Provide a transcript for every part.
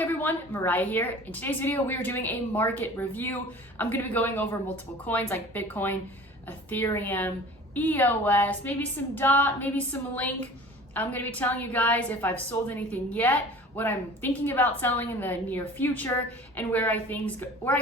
everyone, Mariah here. In today's video, we are doing a market review. I'm going to be going over multiple coins like Bitcoin, Ethereum, EOS, maybe some DOT, maybe some Link. I'm going to be telling you guys if I've sold anything yet, what I'm thinking about selling in the near future, and where I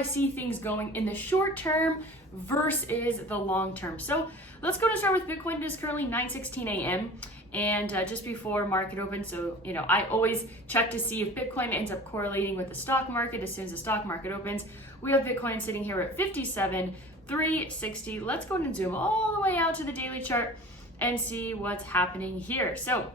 see things going in the short term versus the long term. So let's go to start with Bitcoin. It is currently 9:16 a.m. and just before market open. So, I always check to see if Bitcoin ends up correlating with the stock market. As soon as the stock market opens, we have Bitcoin sitting here at 57,360. Let's go and zoom all the way out to the daily chart and see what's happening here. So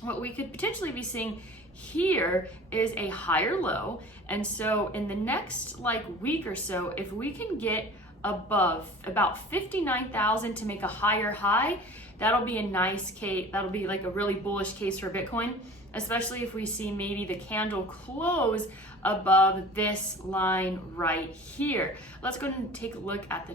what we could potentially be seeing here is a higher low. And so in the next week or so, if we can get above about 59,000 to make a higher high, that'll be a nice case. That'll be like a really bullish case for Bitcoin, especially if we see maybe the candle close above this line right here. Let's go ahead and take a look at the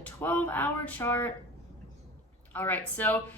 12-hour chart. All right, so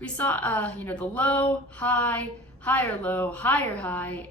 we saw, the low, high, higher low, higher high,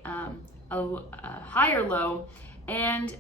higher low. And,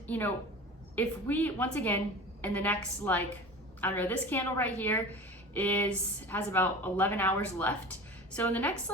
if we, once again, in the next, this candle right here has about 11 hours left. So in the next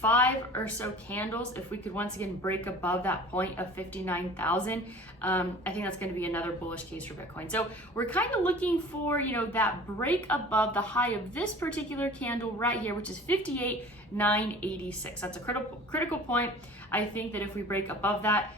5 or so candles, if we could once again break above that point of 59,000, I think that's going to be another bullish case for Bitcoin. So we're kind of looking for, that break above the high of this particular candle right here, which is 58,986. That's a critical point. I think that if we break above that,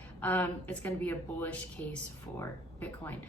it's going to be a bullish case for Bitcoin.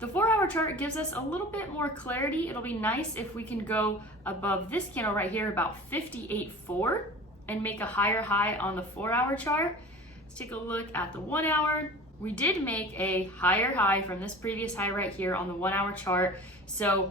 The 4-hour chart gives us a little bit more clarity. It'll be nice if we can go above this candle right here, about 58.4, and make a higher high on the 4-hour chart. Let's take a look at the 1 hour. We did make a higher high from this previous high right here on the 1-hour chart. So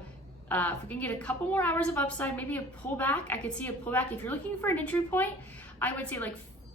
if we can get a couple more hours of upside, maybe a pullback, I could see a pullback. If you're looking for an entry point, I would say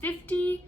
50,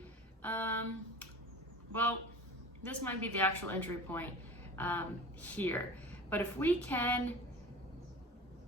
this might be the actual entry point here. But if we can,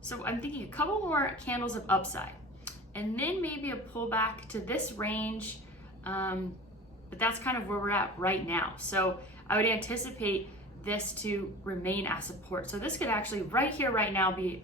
so I'm thinking a couple more candles of upside and then maybe a pullback to this range, but that's kind of where we're at right now. So I would anticipate this to remain as support. So this could actually right here, right now be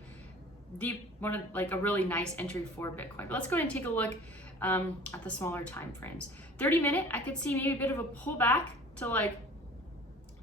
one of a really nice entry for Bitcoin. But let's go ahead and take a look at the smaller time frames. 30-minute, I could see maybe a bit of a pullback to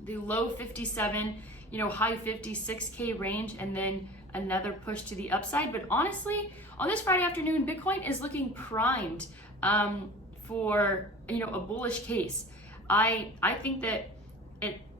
the low 57, high 56K range, and then another push to the upside. But honestly, on this Friday afternoon, Bitcoin is looking primed for a bullish case. I think that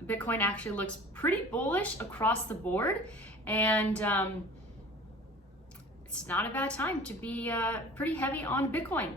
Bitcoin actually looks pretty bullish across the board, and it's not a bad time to be pretty heavy on Bitcoin.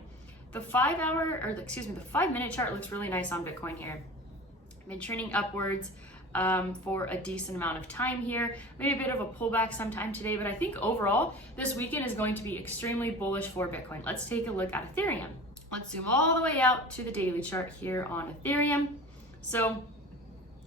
The 5-minute chart looks really nice on Bitcoin here. Been trending upwards for a decent amount of time here. Maybe a bit of a pullback sometime today, but I think overall this weekend is going to be extremely bullish for Bitcoin. Let's take a look at Ethereum. Let's zoom all the way out to the daily chart here on Ethereum. So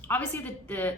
obviously the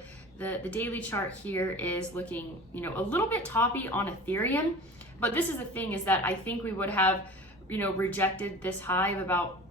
daily chart here is looking a little bit toppy on Ethereum, but this is the thing, is that I think we would have rejected this high of about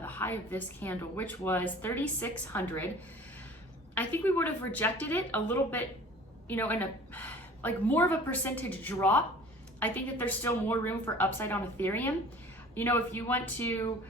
the high of this candle, which was 3,600. I think we would have rejected it a little bit, in a more of a percentage drop. I think that there's still more room for upside on Ethereum. If you want to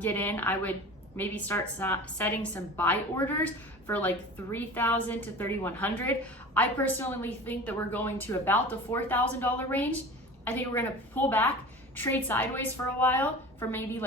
get in, I would maybe start setting some buy orders for 3,000 to 3,100. I personally think that we're going to about the $4,000 range. I think we're going to pull back, trade sideways for a while, for maybe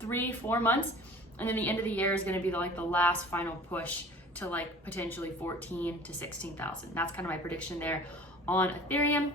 3-4 months, and then the end of the year is going to be the last final push to potentially 14 to 16,000. That's kind of my prediction there on Ethereum.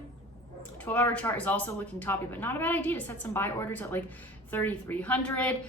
12-hour chart is also looking toppy, but not a bad idea to set some buy orders at 3,300,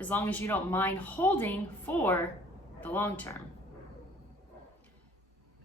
as long as you don't mind holding for the long term.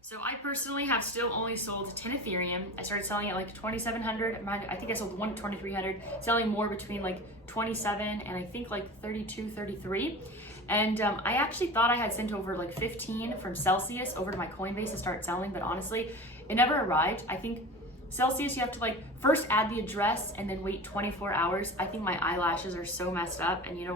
So I personally have still only sold 10 Ethereum. I started selling at 2,700. I think I sold one at 2,300, selling more between 27 and I think 32, 33. And I actually thought I had sent over 15 from Celsius over to my Coinbase to start selling, but honestly, it never arrived. I think Celsius, you have to first add the address and then wait 24 hours. I think my eyelashes are so messed up, and you know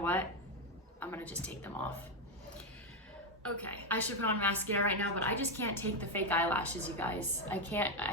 what? I'm gonna just take them off. Okay, I should put on mascara right now, but I just can't take the fake eyelashes, you guys. I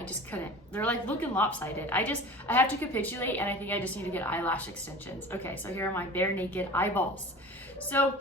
just couldn't. They're like looking lopsided. I have to capitulate, and I think I just need to get eyelash extensions. Okay, so here are my bare naked eyeballs. So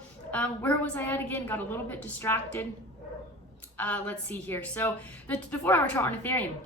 where was I at again? Got a little bit distracted. Let's see here. So the 4-hour chart on Ethereum,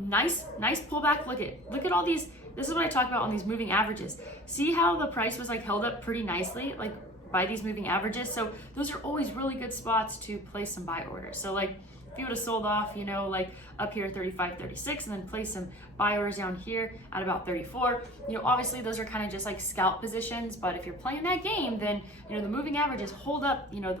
nice pullback. Look at all these. This is what I talk about on these moving averages. See how the price was like held up pretty nicely, like by these moving averages. So those are always really good spots to place some buy orders. So like if you would have sold off, you know, like up here 35, 36, and then place some buy orders down here at about 34, you know, obviously those are kind of just like scalp positions. But if you're playing that game, then, you know, the moving averages hold up, you know, the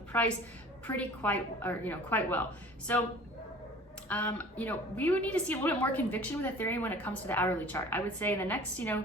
price quite well. So you know, we would need to see a little bit more conviction with Ethereum when it comes to the hourly chart. I would say in the next, you know,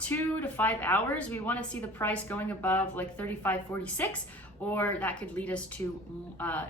2 to 5 hours, we want to see the price going above like 35.46, or that could lead us to,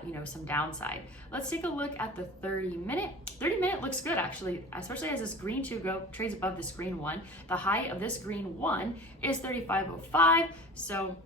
you know, some downside. Let's take a look at the 30 minute. 30 minute looks good actually, especially as this green 2 trades above this green 1. The high of this green 1 is 35.05. So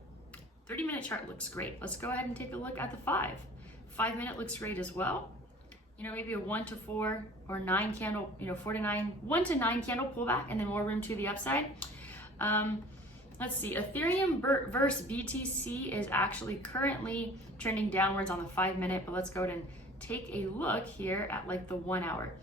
30 minute chart looks great. Let's go ahead and take a look at the 5. 5 minute looks great as well. You know, maybe a 1 to 4 or 9 candle, you know, 1 to 9 candle pullback, and then more room to the upside. Let's see, Ethereum versus BTC is actually currently trending downwards on the 5 minute, but let's go ahead and take a look here at like the 1 hour.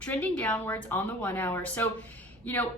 Trending downwards on the 1 hour. So, you know,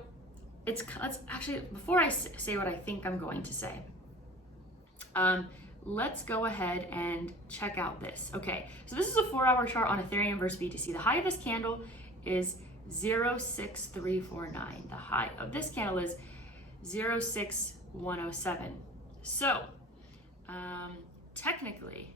let's actually, before I say what I think I'm going to say, let's go ahead and check out this. Okay, so this is a 4-hour chart on Ethereum versus BTC. The high of this candle is 0.6349. The high of this candle is 0.6107. So technically,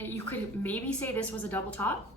you could maybe say this was a double top.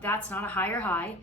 That's not a higher high.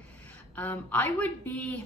I would be,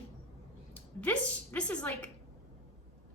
this is like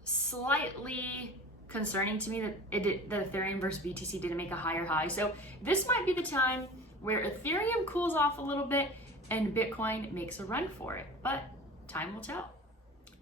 slightly concerning to me that that Ethereum versus BTC didn't make a higher high. So this might be the time where Ethereum cools off a little bit and Bitcoin makes a run for it, but time will tell.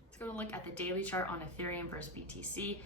Let's go and look at the daily chart on Ethereum versus BTC.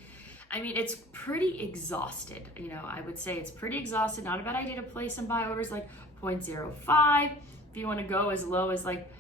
I mean, it's pretty exhausted. You know, I would say it's pretty exhausted. Not a bad idea to place some buy orders like 0.05. If you want to go as low as like,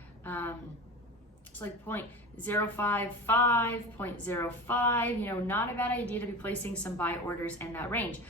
it's like 0.055, 0.05, you know, not a bad idea to be placing some buy orders in that range.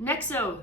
Nexo,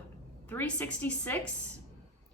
366.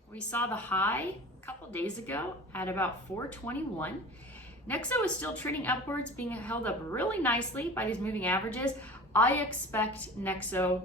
We saw the high a couple days ago at about 421. Nexo is still trending upwards, being held up really nicely by these moving averages. I expect Nexo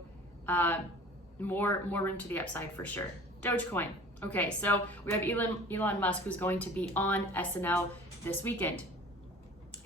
more room to the upside for sure. Dogecoin. Okay, so we have Elon Musk, who's going to be on SNL this weekend.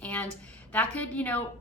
And that could, you know,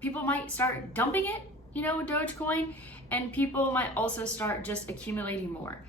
people might start dumping it, you know, Dogecoin, and people might also start just accumulating more.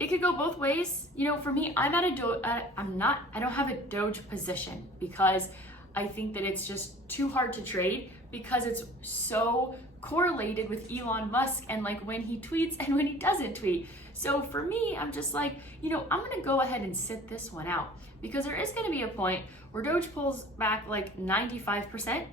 It could go both ways. You know, for me, I don't have a Doge position because I think that it's just too hard to trade because it's so correlated with Elon Musk and like when he tweets and when he doesn't tweet. So for me, I'm just like, you know, I'm gonna go ahead and sit this one out because there is gonna be a point where Doge pulls back like 95%,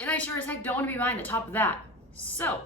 and I sure as heck don't wanna be buying the top of that. So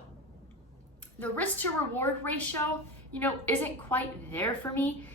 the risk to reward ratio, you know, isn't quite there for me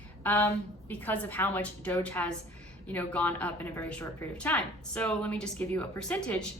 because of how much Doge has, you know, gone up in a very short period of time. So let me just give you a percentage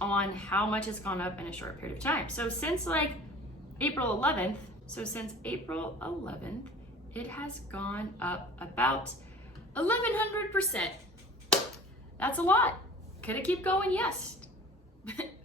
on how much it's gone up in a short period of time. So since like April 11th, it has gone up about 1,100%. That's a lot. Could it keep going? Yes.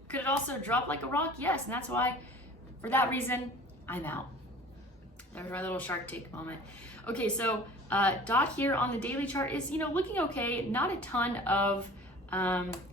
Could it also drop like a rock? Yes. And that's why, for that reason, I'm out. There's my little Shark Tank moment. Okay, so dot here on the daily chart is, you know, looking okay. Not a ton of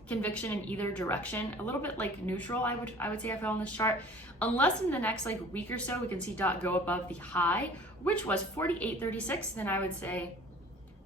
conviction in either direction. A little bit like neutral, I would say I feel on this chart. Unless in the next like week or so we can see dot go above the high, which was 48.36, then I would say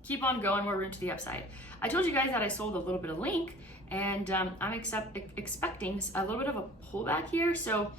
keep on going, more room to the upside. I told you guys that I sold a little bit of Link, and I'm expecting a little bit of a pullback here. So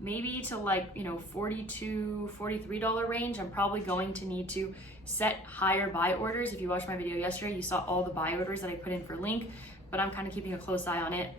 maybe to like, you know, $42, $43 range. I'm probably going to need to set higher buy orders. If you watched my video yesterday, you saw all the buy orders that I put in for Link, but I'm kind of keeping a close eye on it.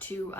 to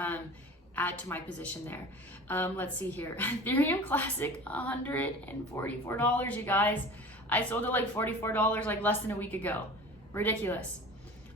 add to my position there. Let's see here. Ethereum Classic, $144, you guys. I sold it like $44 like less than a week ago. Ridiculous.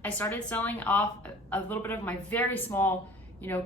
I started selling off a little bit of my very small,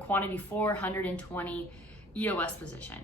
quantity 420 EOS position,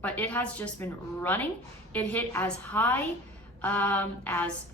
but it has just been running. It hit as high as,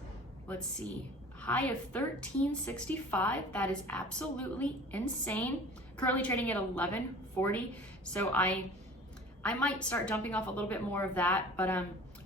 let's see, high of 1365. That is absolutely insane. Currently trading at 1140. So I might start dumping off a little bit more of that, but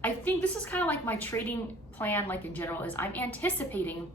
I think this is kind of like my trading plan, like in general, is I'm anticipating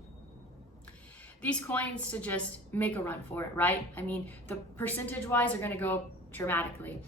these coins to just make a run for it, right? I mean, the percentage wise are gonna go up dramatically,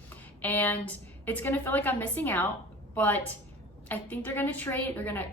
and it's gonna feel like I'm missing out, but I think they're gonna trade, they're gonna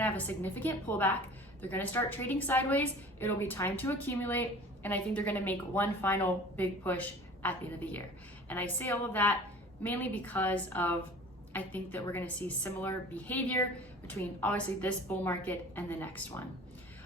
have a significant pullback. They're gonna start trading sideways. It'll be time to accumulate, and I think they're gonna make one final big push at the end of the year. And I say all of that mainly because of, I think that we're gonna see similar behavior between obviously this bull market and the next one.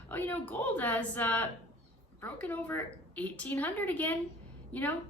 Oh, gold has broken over 1800 again.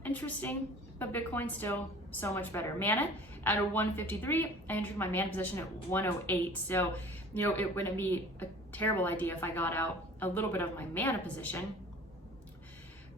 Interesting, but Bitcoin still so much better. Mana at a 153. I entered my mana position at 108. So, it wouldn't be a terrible idea if I got out a little bit of my mana position.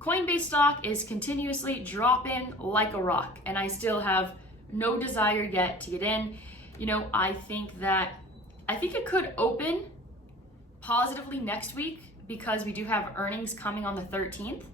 Coinbase stock is continuously dropping like a rock, and I still have no desire yet to get in. I think it could open positively next week because we do have earnings coming on the 13th.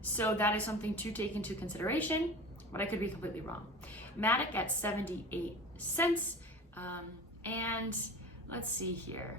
So that is something to take into consideration, but I could be completely wrong. Matic at 78 cents. And let's see here.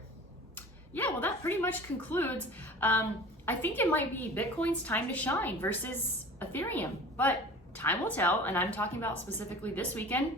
Yeah, well, that pretty much concludes. I think it might be Bitcoin's time to shine versus Ethereum, but time will tell. And I'm talking about specifically this weekend.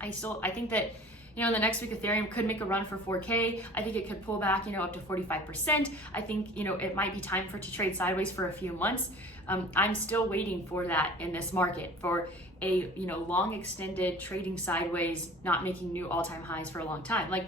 I think that the next week Ethereum could make a run for 4K. I think it could pull back, up to 45%. I think, it might be time for it to trade sideways for a few months. I'm still waiting for that in this market, for a, long extended trading sideways, not making new all-time highs for a long time. Like,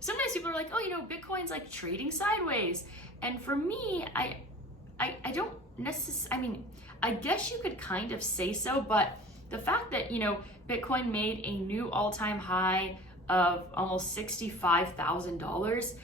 sometimes people are like, oh, Bitcoin's like trading sideways. And for me, I don't necessarily, I guess you could kind of say so, but the fact that, Bitcoin made a new all-time high of almost $65,000,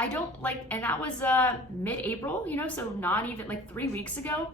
I don't like, and that was mid-April, so not even like 3 weeks ago.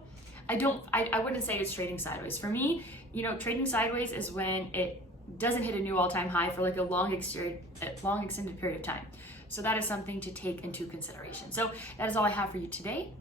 I wouldn't say it's trading sideways. For me, trading sideways is when it doesn't hit a new all-time high for like a long extended period of time. So that is something to take into consideration. So that is all I have for you today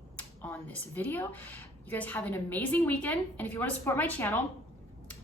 on this video. You guys have an amazing weekend, and if you want to support my channel,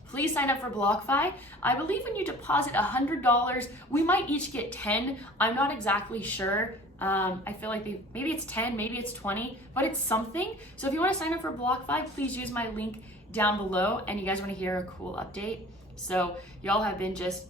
please sign up for BlockFi. I believe when you deposit $100, we might each get 10. I'm not exactly sure. I feel like maybe it's 10, maybe it's 20, but it's something. So if you want to sign up for BlockFi, please use my link down below. And you guys want to hear a cool update? So y'all have been just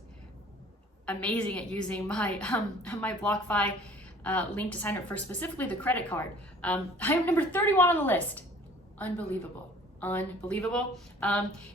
amazing at using my my BlockFi link to sign up for specifically the credit card. I am number 31 on the list. Unbelievable.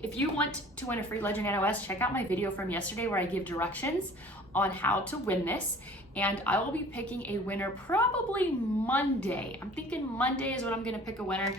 If you want to win a free Ledger Nano S, check out my video from yesterday where I give directions on how to win this, and I will be picking a winner probably Monday. I'm thinking Monday is when I'm gonna pick a winner,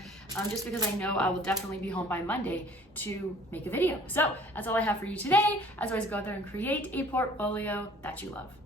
just because I know I will definitely be home by Monday to make a video. So that's all I have for you today. As always, go out there and create a portfolio that you love.